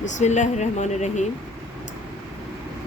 Bismillahirrahmanirrahim.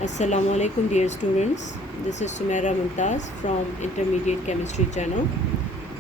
Assalamu alaikum dear students. This is Sumaira Mumtaz from Intermediate Chemistry channel.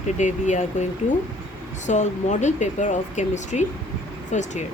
Today we are going to solve model paper of chemistry first year.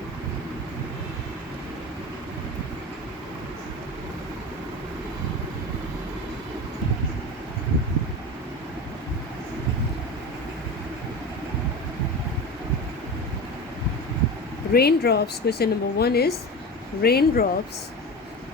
Raindrops, question number 1 is raindrops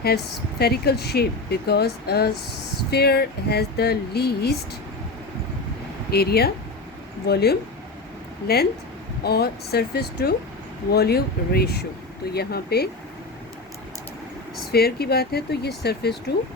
have spherical shape because a sphere has the least area, volume, length और surface to volume ratio. तो यहाँ पे sphere की बात है तो ये surface to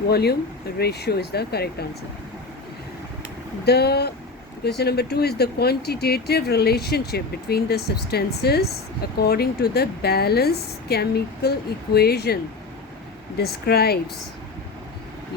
volume ratio is the correct answer. The question number 2 is the quantitative relationship between the substances according to the balanced chemical equation describes,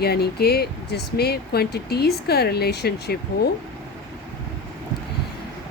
यानी कि जिसमें क्वांटिटीज़ का रिलेशनशिप हो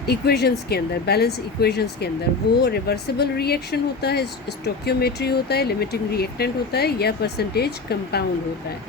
इक्वेशंस के अंदर, बैलेंस इक्वेशंस के अंदर, वो रिवर्सिबल रिएक्शन होता है, स्टोक्योमेट्री होता है, लिमिटिंग रिएक्टेंट होता है या परसेंटेज कंपाउंड होता है.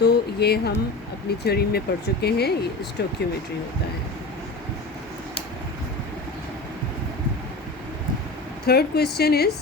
तो ये हम अपनी थ्योरी में पढ़ चुके हैं, ये स्टोक्योमेट्री होता है. Third question is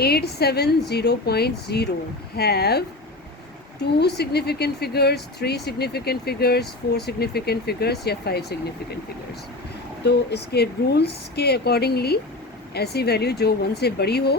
870.0 have 2 significant figures, 3 significant figures, 4 significant figures या 5 significant figures. तो इसके रूल्स के अकॉर्डिंगली ऐसी वैल्यू जो 1 से बड़ी हो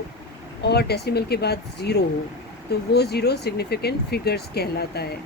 और डेसिमल के बाद 0 हो तो वो 0 सिग्निफिकेंट फिगर्स कहलाता है.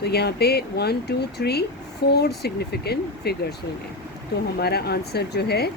तो यहाँ पे 1 2 3 4 सिग्निफिकेंट फिगर्स होंगे. तो हमारा आंसर जो है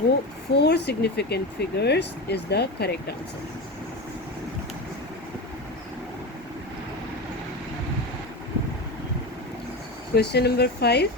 वो 4 significant figures is the correct answer. Question number 5.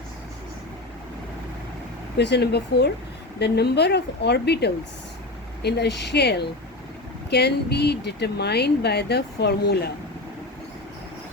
Question number 4. The number of orbitals in a shell can be determined by the formula.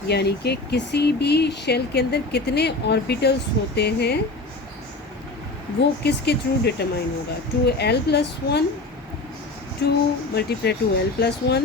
यानी कि किसी भी शेल के अंदर कितने ऑर्बिटल्स होते हैं वो किसके थ्रू डिटरमाइन होगा. 2l+1 2 × 2l+1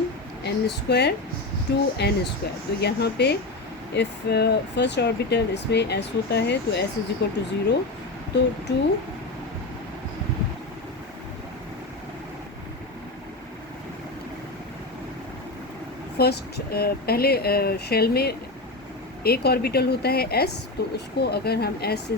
n² 2n². तो यहाँ पे इफ़ फर्स्ट ऑर्बिटल इसमें s होता है तो s = 0. तो 2 फर्स्ट पहले शेल में एक ऑर्बिटल होता है s, तो उसको अगर हम s =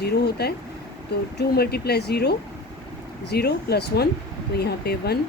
0 होता है तो 2 × 0 0 + 1 तो यहाँ पे 1.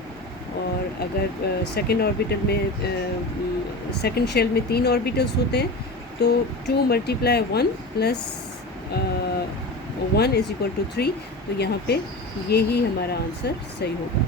और अगर सेकंड ऑर्बिटल में सेकंड शेल में 3 ऑर्बिटल्स होते हैं तो 2 × 1 + 1 = 3. तो यहाँ पे ये ही हमारा आंसर सही होगा.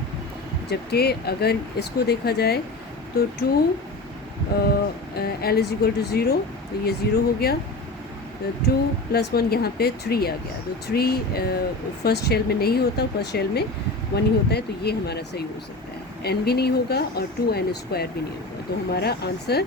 जबकि अगर इसको देखा जाए तो 2 l = 0 तो ये 0 हो गया. 2 + 1 यहाँ पे 3 आ गया. तो 3 फर्स्ट शेल में नहीं होता, फर्स्ट शेल में 1 ही होता है. तो ये हमारा सही हो सकता है. n भी नहीं होगा और 2n² भी नहीं होगा. तो हमारा आंसर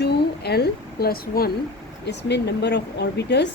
2l+1. इसमें नंबर ऑफ ऑर्बिटल्स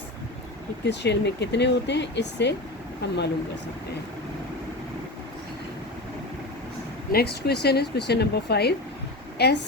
किस शेल में कितने होते हैं इससे हम मालूम कर सकते हैं. Next question is question number 5. s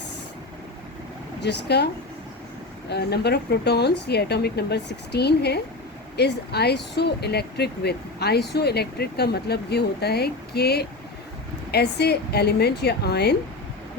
जिसका नंबर ऑफ प्रोटॉन्स या एटॉमिक नंबर 16 है is iso electric with. Iso electric का मतलब ये होता है कि ऐसे एलिमेंट या आयन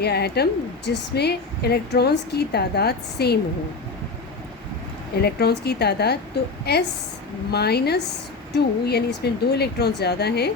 या एटम जिसमें इलेक्ट्रॉन्स की तादाद सेम हो. इलेक्ट्रॉन्स की तादाद तो s-2 यानी इसमें 2 इलेक्ट्रॉन ज़्यादा हैं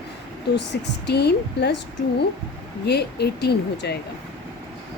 तो 16 + 2 ये 18 हो जाएगा.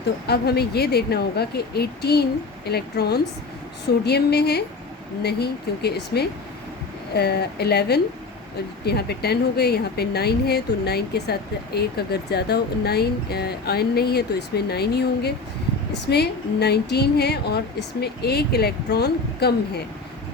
तो अब हमें ये देखना होगा कि 18 इलेक्ट्रॉन्स सोडियम में हैं नहीं, क्योंकि इसमें 11 यहाँ पे 10 हो गए, यहाँ पे 9 है तो 9 के साथ एक अगर ज़्यादा 9 आयन नहीं है तो इसमें 9 ही होंगे. इसमें 19 है और इसमें एक इलेक्ट्रॉन कम है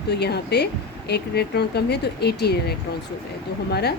तो यहाँ पे एक इलेक्ट्रॉन कम है तो 18 इलेक्ट्रॉन्स हो गए. तो हमारा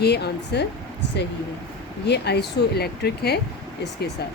ये आंसर सही है. ये आइसो इलेक्ट्रिक है. इसके साथ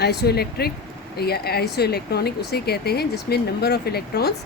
आइसो इलेक्ट्रिक या आइसो इलेक्ट्रॉनिक उसे कहते हैं जिसमें नंबर ऑफ इलेक्ट्रॉन्स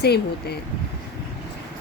सेम होते हैं.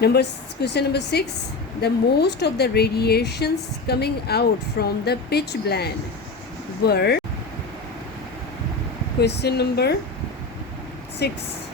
Question number 6. the most of the radiations coming out from the pitchblende were. Question number 6.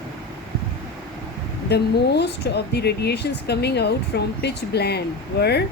The most of the radiations coming out from pitchblende were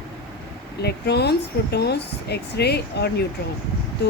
electrons, protons, X-ray और neutron. तो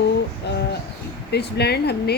pitchblende हमने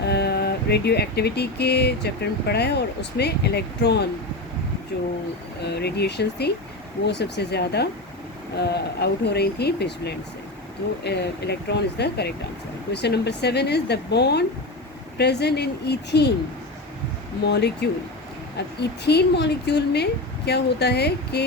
radio activity के chapter में पढ़ा है और उसमें electron जो रेडिएशंस थी वो सबसे ज़्यादा आउट हो रही थी pitchblende से. तो electron is the correct answer. Question number 7 is the bond present in ethene molecule. अब ईथीन मॉलिक्यूल में क्या होता है कि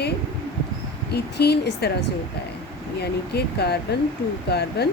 ईथीन इस तरह से होता है, यानी कि कार्बन टू कार्बन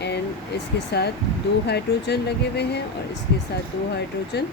एंड इसके साथ 2 हाइड्रोजन लगे हुए हैं और इसके साथ 2 हाइड्रोजन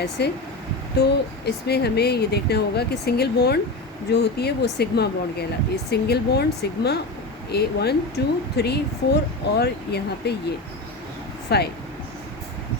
ऐसे. तो इसमें हमें ये देखना होगा कि सिंगल बॉन्ड जो होती है वो सिग्मा बॉन्ड कहलाती है. सिंगल बॉन्ड सिग्मा 1 2 3 4 और यहाँ पे ये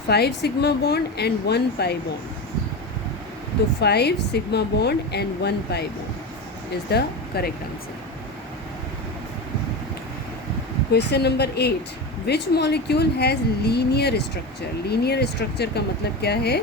5 sigma bond and 1 pi bond. तो 5 sigma bond and 1 pi bond is the correct answer. Question number 8. Which molecule has linear structure. Linear structure का मतलब क्या है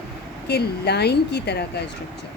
कि लाइन की तरह का स्ट्रक्चर.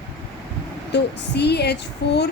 तो CH4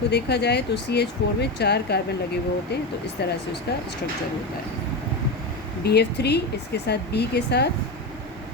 को देखा जाए तो CH4 में 4 कार्बन लगे हुए होते हैं, तो इस तरह से उसका स्ट्रक्चर होता है. BF3 इसके साथ B के साथ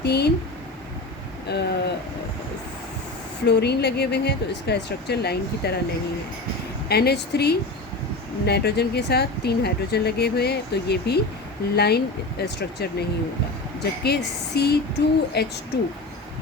3 फ्लोरीन लगे हुए हैं, तो इसका स्ट्रक्चर लाइन की तरह नहीं है. NH3 नाइट्रोजन के साथ 3 हाइड्रोजन लगे हुए हैं, तो ये भी लाइन स्ट्रक्चर नहीं होगा. जबकि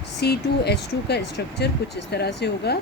C2H2 का स्ट्रक्चर कुछ इस तरह से होगा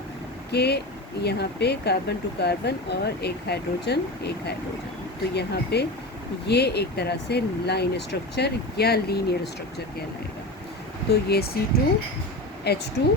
कि यहाँ पे कार्बन टू कार्बन और एक हाइड्रोजन. तो यहाँ पे ये एक तरह से लाइन स्ट्रक्चर या लीनियर स्ट्रक्चर कहलाएगा. तो ये C2H2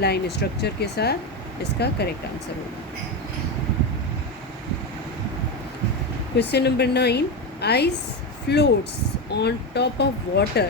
लाइन स्ट्रक्चर के साथ इसका करेक्ट आंसर होगा. Question number 9. Ice floats on top of water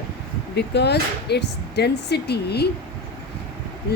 because its density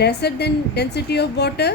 lesser than density of water,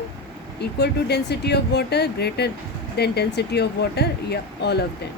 equal to density of water, greater than density of water, या all of them.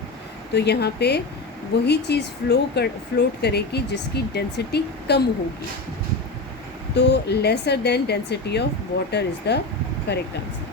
तो यहाँ पे वही चीज़ float करेगी जिसकी density कम होगी. तो lesser than density of water is the correct answer.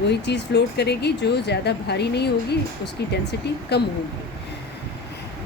वही चीज़ फ्लोट करेगी जो ज़्यादा भारी नहीं होगी, उसकी डेंसिटी कम होगी.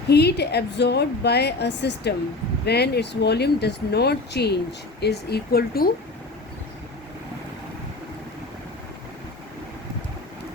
Heat absorb by a system when its volume does not change is equal to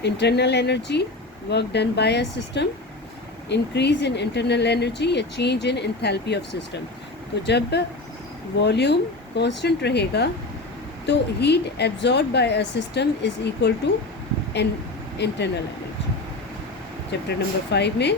internal energy work done by a system, increase in internal energy या change in enthalpy of system. तो जब volume constant रहेगा तो heat absorb by a system is equal to an internal energy. Chapter number 5 में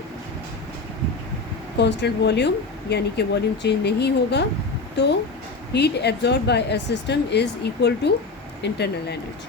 constant volume यानी कि volume change नहीं होगा, तो heat absorb by a system is equal to internal energy.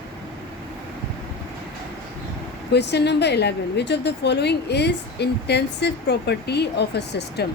Question number 11. Which of the following is intensive property of a system.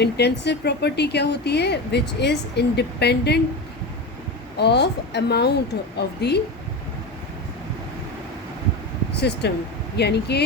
Intensive property क्या होती है? Which is independent of amount of the system, यानी कि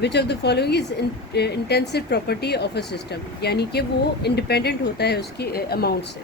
which of the following is intensive property of a system, यानी कि वो independent होता है उसकी अमाउंट से.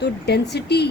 तो डेंसिटी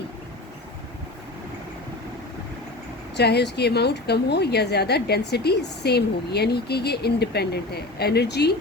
चाहे उसकी अमाउंट कम हो या ज़्यादा, डेंसिटी सेम होगी, यानी कि ये इंडिपेंडेंट है. एनर्जी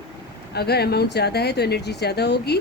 अगर अमाउंट ज़्यादा है तो एनर्जी ज़्यादा होगी.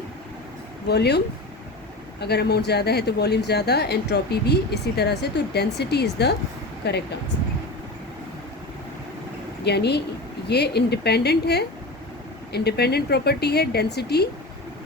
वॉल्यूम अगर अमाउंट ज़्यादा है तो वॉल्यूम ज़्यादा. एंट्रोपी भी इसी तरह से. तो density is the correct answer. यानी ये इंडिपेंडेंट है, इंडिपेंडेंट प्रॉपर्टी है. डेंसिटी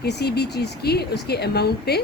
किसी भी चीज़ की उसके अमाउंट पे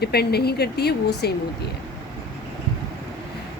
डिपेंड नहीं करती है, वो सेम होती है.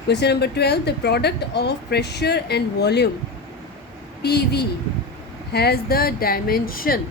Question number 12. The product of pressure and volume PV has the dimension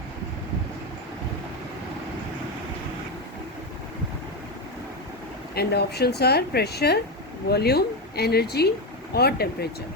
and the options are pressure, volume, energy or temperature.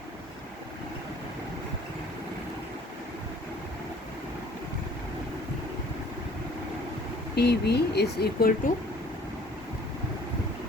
PV is equal to,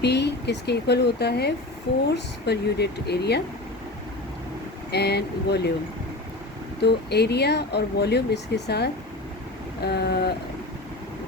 P किसके इक्वल होता है, force per unit area and volume. तो area और volume इसके साथ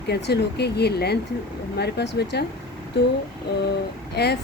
cancel होके ये लेंथ हमारे पास बचा, तो F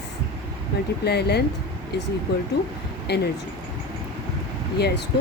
multiply length is equal to energy, या इसको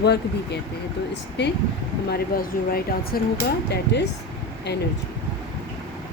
वर्क भी कहते हैं। तो इसमें हमारे पास जो राइट आंसर होगा दैट इज़ एनर्जी।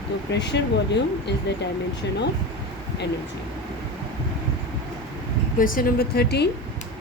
तो pressure volume is the dimension of energy. Question number 13,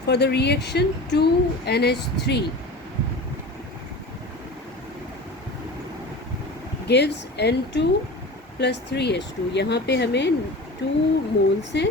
for the reaction 2NH3 gives N2 plus 3H2। यहाँ पे हमें 2 मोल्स हैं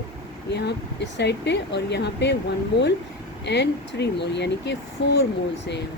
यहाँ इस साइड पे, और यहाँ पे 1 मोल एंड 3 मोल, यानी कि 4 मोल्स हैं यहाँ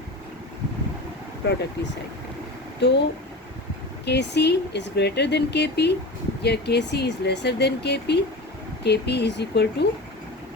प्रोडक्ट की साइड पे। तो Kc is greater than Kp या Kc is lesser than Kp, Kp is equal to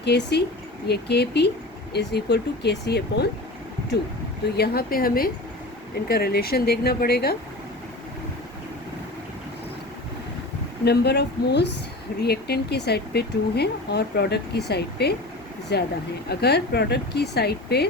Kc, ये Kp is equal to Kc upon 2। तो यहाँ पे हमें इनका रिलेशन देखना पड़ेगा। नंबर ऑफ मोल्स रिएक्टेंट की साइड पे 2 हैं और प्रोडक्ट की साइड पे ज़्यादा हैं। अगर प्रोडक्ट की साइड पे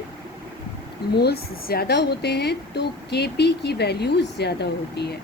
मोल्स ज़्यादा होते हैं तो Kp की वैल्यू ज़्यादा होती है,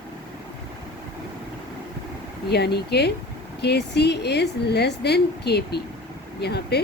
यानी कि Kc is less than Kp। यहाँ पे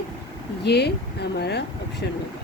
ये हमारा ऑप्शन होगा,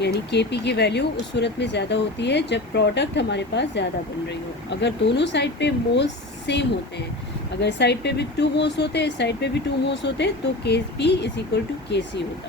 यानी Kp की वैल्यू उस सूरत में ज़्यादा होती है जब प्रोडक्ट हमारे पास ज़्यादा बन रही हो। अगर दोनों साइड पे मोल्स सेम होते हैं, अगर साइड पे भी 2 मोल्स होते हैं, साइड पे भी 2 मोल्स होते, तो Kp is equal to Kc होता।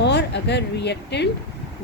और अगर रिएक्टेंट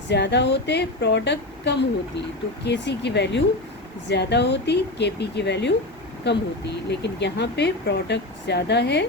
ज़्यादा होते, प्रोडक्ट कम होती, तो Kc की वैल्यू ज़्यादा होती, Kp की वैल्यू कम होती। लेकिन यहाँ पे प्रोडक्ट ज़्यादा है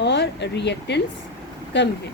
और रिएक्टेंट्स कम है,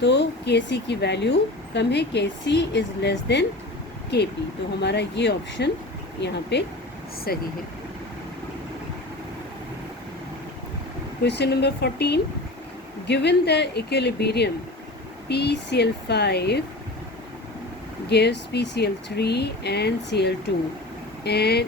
तो Kc की वैल्यू कम है, Kc is less than Kp। तो हमारा ये ऑप्शन यहाँ पे सही है। Question number 14, given the equilibrium PCl5 gives PCl3 and Cl2 and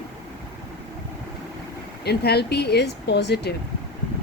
enthalpy is positive.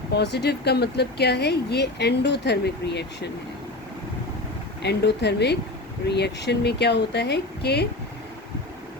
Positive का मतलब क्या है, ये एंडोथर्मिक रिएक्शन है। एंडोथर्मिक रिएक्शन में क्या होता है कि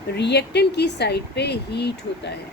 रिएक्टेंट की साइड पे हीट होता है।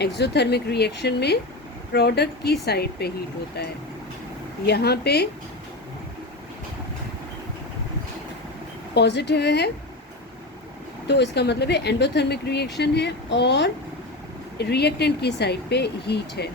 एक्सोथर्मिक रिएक्शन में प्रोडक्ट की साइड पे हीट होता है। यहाँ पे पॉजिटिव है तो इसका मतलब है एंडोथर्मिक रिएक्शन है और रिएक्टेंट की साइड पे हीट है।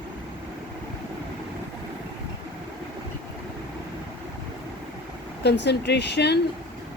Concentration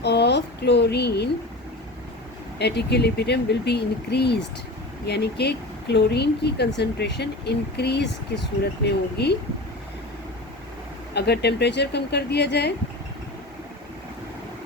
of chlorine at equilibrium will be increased, यानी कि क्लोरीन की कंसंट्रेशन इंक्रीज की सूरत में होगी अगर टेम्परेचर कम कर दिया जाए।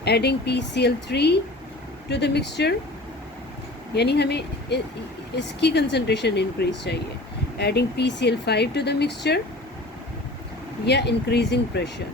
Adding PCl3 to the mixture, यानी हमें इसकी कंसंट्रेशन इंक्रीज चाहिए। Adding PCl5 to the mixture या इंक्रीजिंग प्रेशर।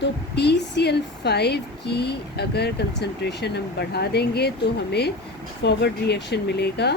तो PCl5 की अगर कंसंट्रेशन हम बढ़ा देंगे तो हमें फॉरवर्ड रिएक्शन मिलेगा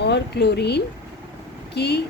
और क्लोरीन की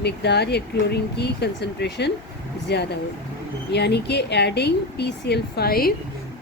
मिकदार या क्लोरीन की कंसंट्रेशन ज़्यादा होगी, यानी कि एडिंग PCl5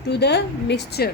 टू द मिक्सचर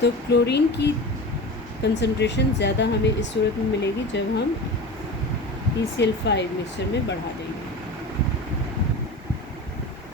तो क्लोरीन की कंसंट्रेशन ज़्यादा हमें इस सूरत में मिलेगी जब हम PCl5 मिक्सचर में बढ़ा देंगे।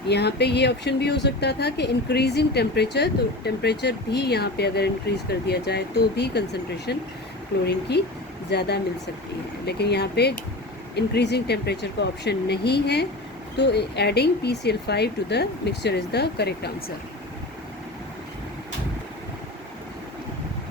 यहाँ पे ये ऑप्शन भी हो सकता था कि इंक्रीजिंग टेम्परेचर, तो टेम्परेचर भी यहाँ पे अगर इंक्रीज़ कर दिया जाए तो भी कंसंट्रेशन क्लोरीन की ज़्यादा मिल सकती है, लेकिन यहाँ पे इंक्रीजिंग टेम्परेचर का ऑप्शन नहीं है, तो एडिंग PCl5 to the mixture is the correct answer.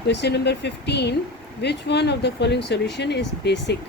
Question number 15, which one of the following solution is basic.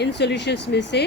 इन सॉल्यूशंस में से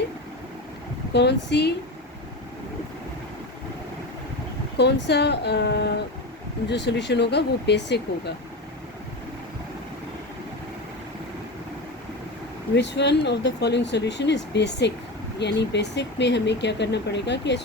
कौन सा जो सॉल्यूशन होगा वो बेसिक होगा। विच one of the following solution is basic, यानी बेसिक में हमें क्या करना पड़ेगा कि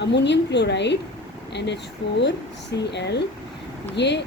अमोनियम क्लोराइड NH4Cl ये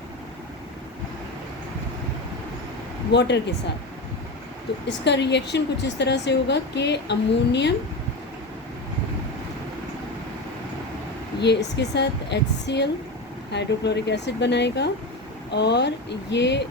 वाटर के साथ, तो इसका रिएक्शन कुछ इस तरह से होगा कि अमोनियम ये इसके साथ HCl हाइड्रोक्लोरिक एसिड बनाएगा और ये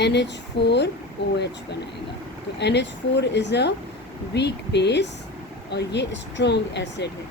NH4OH बनाएगा। तो NH4 is a weak base और ये स्ट्रॉन्ग एसिड है,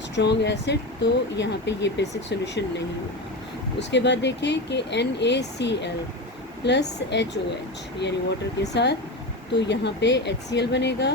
स्ट्रॉन्ग एसिड, तो यहाँ पे ये बेसिक सॉल्यूशन नहीं होगा। उसके बाद देखिए कि NaCl प्लस HOH यानी वाटर के साथ, तो यहाँ पे HCl बनेगा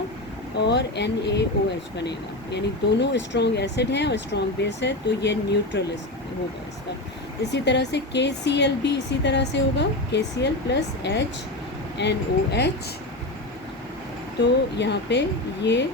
और NaOH बनेगा, यानी दोनों स्ट्रॉन्ग एसिड हैं और स्ट्रॉन्ग बेस है, तो ये न्यूट्रल होगा इसका। इसी तरह से KCl भी इसी तरह से होगा, KCl प्लस HNOH, तो यहाँ पे ये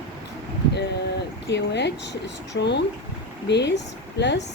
KOH strong base plus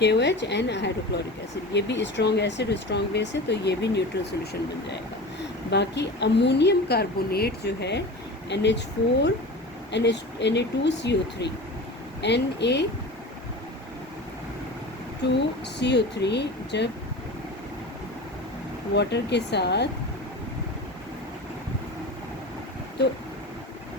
KOH and hydrochloric acid, ये भी स्ट्रॉन्ग एसिड स्ट्रॉन्ग बेस है, तो ये भी न्यूट्रल सॉल्यूशन बन जाएगा। बाकी अमोनियम कार्बोनेट जो है Na2CO3 Na2CO3 जब वाटर के साथ, तो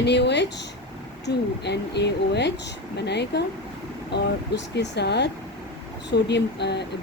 NaOH बनाएगा और उसके साथ सोडियम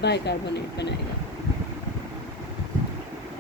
बाइकार्बोनेट बनाएगा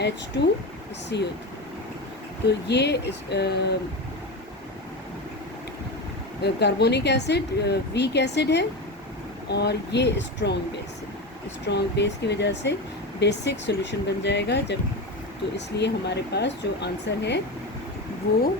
H2CO3, तो ये कार्बोनिक एसिड वीक एसिड है और ये स्ट्रॉन्ग बेस है, स्ट्रॉन्ग बेस की वजह से बेसिक सॉल्यूशन बन जाएगा जब, तो इसलिए हमारे पास जो आंसर है वो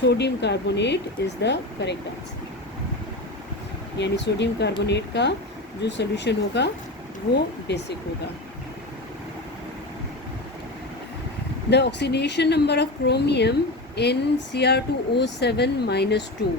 sodium carbonate is the correct answer, यानी सोडियम कार्बोनेट का जो सॉल्यूशन होगा वो बेसिक होगा। The oxidation number of chromium in Cr2O7-2,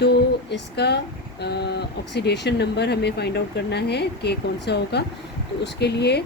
तो इसका ऑक्सीडेशन नंबर हमें फाइंड आउट करना है कि कौन सा होगा, तो उसके लिए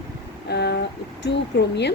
2 क्रोमियम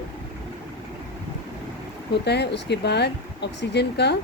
होता है, उसके बाद ऑक्सीजन का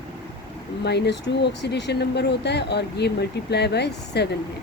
-2 ऑक्सीडेशन नंबर होता है और ये मल्टीप्लाई बाय 7 है,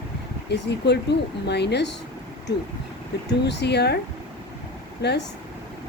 इज इक्वल टू -2, तो 2Cr प्लस,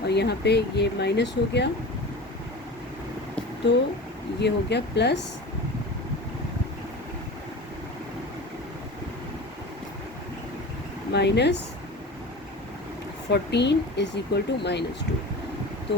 और यहाँ पे ये माइनस हो गया, तो ये हो गया प्लस -14 इज इक्वल टू -2, तो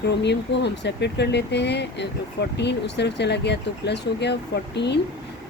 क्रोमियम को हम सेपरेट कर लेते हैं, 14 उस तरफ चला गया तो प्लस हो गया, 14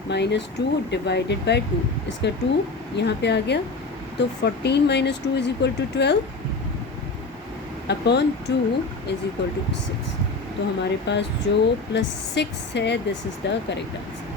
-2 डिवाइडेड बाय 2, इसका 2 यहाँ पे आ गया, तो 14 - 2 is equal to 12 upon 2 is equal to 6, तो हमारे पास जो +6 है, this is the correct answer.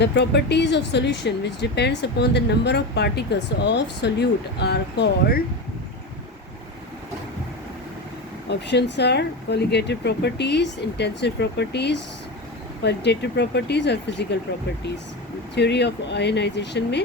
The properties of solution which depends upon the number of particles of solute are called, options are colligative properties, intensive properties, qualitative properties और physical properties। theory of ionization में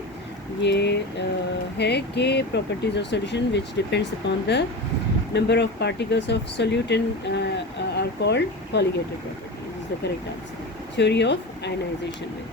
ये है कि properties of solution which depends upon the number of particles of solute and are called colligative properties, is the correct answer, theory of ionization में।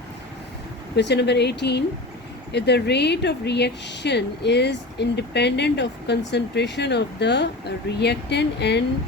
Question number 18, if the rate of reaction is independent of concentration of the reactant and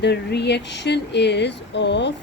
the reaction is of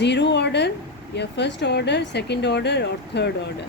0 order या first order, second order और third order,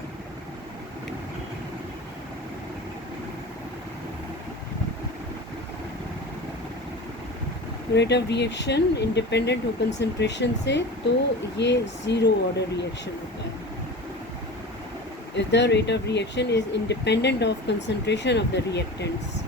rate of reaction independent हो concentration से, तो ये 0 order reaction होता है। If the rate of reaction is independent of concentration of the reactants,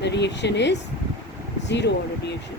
the reaction is 0 order reaction.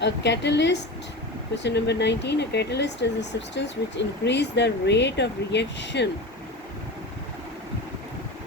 A catalyst, question number 19, a catalyst is a substance which increase the rate of reaction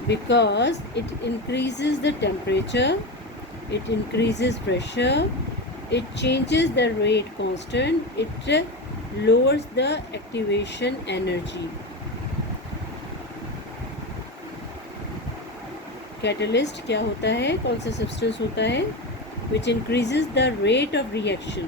because it increases the temperature, it increases pressure, it changes the rate constant, it lowers the activation energy. Catalyst क्या होता है, कौन सा substance होता है, which increases the rate of reaction.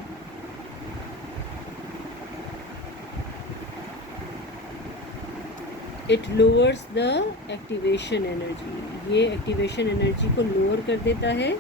It lowers the activation energy. ये activation energy को lower कर देता है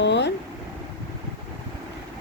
और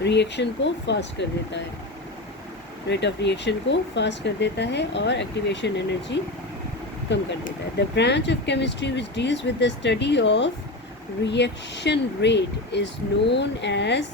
reaction को fast कर देता है, rate of reaction को fast कर देता है और activation energy कम कर देता है. The branch of chemistry which deals with the study of reaction rate is known as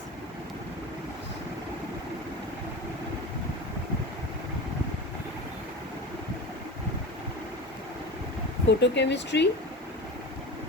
photochemistry,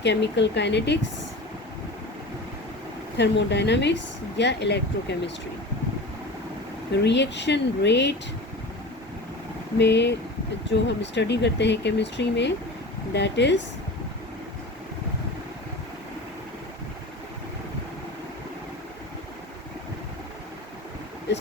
chemical kinetics, thermodynamics या electrochemistry. रिएक्शन रेट में जो हम स्टडी करते हैं केमिस्ट्री में, that is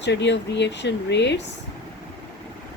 study of reaction rates.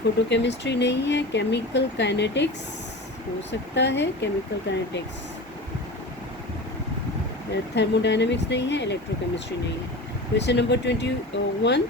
Photochemistry नहीं है, chemical kinetics हो सकता है, केमिकल काइनेटिक्स. थर्मोडायनामिक्स नहीं है, इलेक्ट्रोकेमिस्ट्री नहीं है. Question number 21.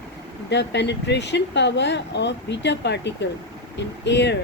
The penetration power of beta particle in air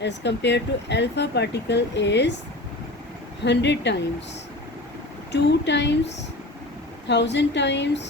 as compared to alpha particle is 100 times, 2 times, 1000 times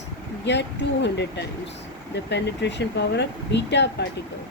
या 200 times. The penetration power of beta particle.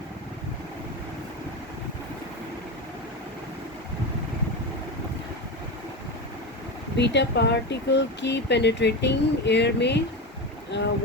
Beta particle की penetrating air में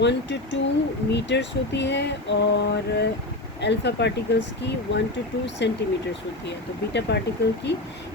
1 to 2 metres होती है और alpha particles की 1 to 2 centimetres होती है. तो बीटा पार्टिकल की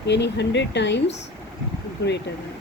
यानी 100 टाइम्स ग्रेटर है.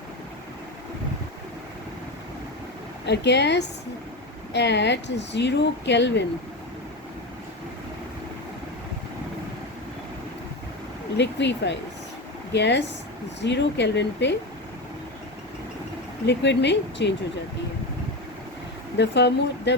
A gas at 0 kelvin liquefies. Gas 0 kelvin पे लिक्विड में चेंज हो जाती है. The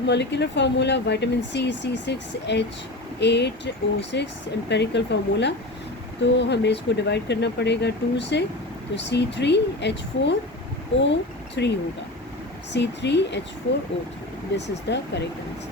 molecular formula of vitamin C, C6H8O6 empirical formula. तो हमें इसको डिवाइड करना पड़ेगा 2 से, तो C3H4O3 होगा. C3H4O3. This is the correct answer.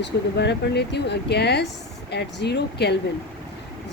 इसको दोबारा पढ़ लेती हूँ. Gas at 0 kelvin.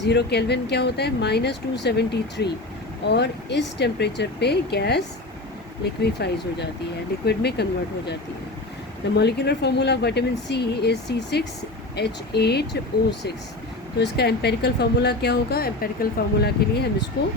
0 केल्विन क्या होता है, -273. और इस टेम्परेचर पे गैस लिक्विफाइज हो जाती है, लिक्विड में कन्वर्ट हो जाती है. The molecular formula of vitamin C is C6H8O6. तो इसका एम्पेरिकल फार्मूला क्या होगा. एम्पेरिकल फार्मूला के लिए हम इसको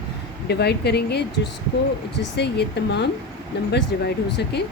डिवाइड करेंगे, जिससे ये तमाम नंबर्स डिवाइड हो सकें.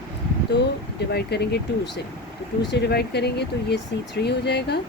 तो डिवाइड करेंगे 2 से, तो 2 से डिवाइड करेंगे तो ये C3 हो जाएगा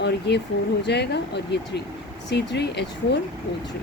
और ये 4 हो जाएगा और ये 3, C3H4O3.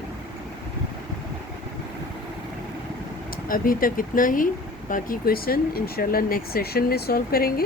अभी तक इतना ही. बाकी क्वेश्चन इंशाल्लाह नेक्स्ट सेशन में सॉल्व करेंगे.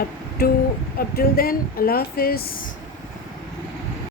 अप टिल देन, अल्लाह हाफ़िज़.